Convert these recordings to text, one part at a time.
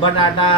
बटाटा,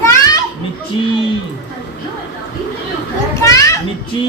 काय मिरची, काय मिरची,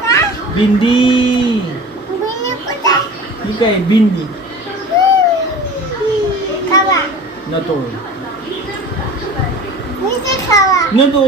काय भिंडी. बिनी कुठे ठीक आहे भिंडी. खावा नको नीचे खावा नको.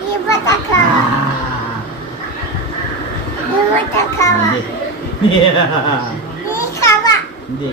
ही बटा खावा ही बटा खावा ही खावा दे.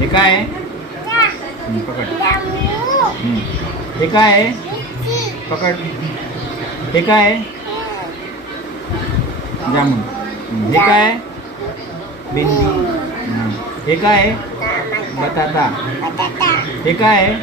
हे काय आहे? जा पकड. जामू हे काय आहे? मिरची पकड. हे काय आहे? जामुन. हे काय आहे? भेंडी. हे काय आहे? बटाटा. बटाटा हे काय आहे?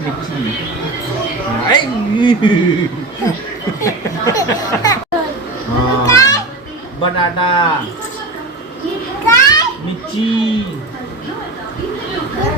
मिरची. ऐ! हा. बटाटा, काय मिरची,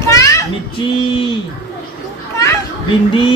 काय मिरची, काय भिंडी.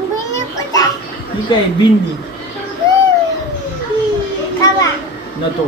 बिनी कुठे ठीक आहे भिंडी. खावा नको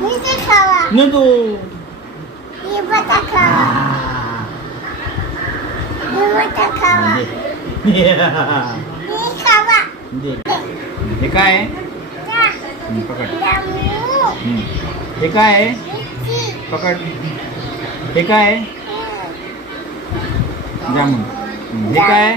नीचे खावा नको. ही बटा खावा ही बटा खावा ही खावा दे. हे काय आहे? जा पकड. जामू हे काय आहे? मिरची पकड. हे काय आहे? जामुन. हे काय आहे?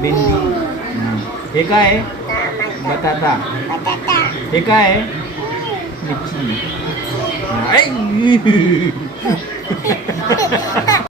भेंडी. हे काय आहे? बटाटा. बटाटा हे काय आहे? मिरची. ऐ!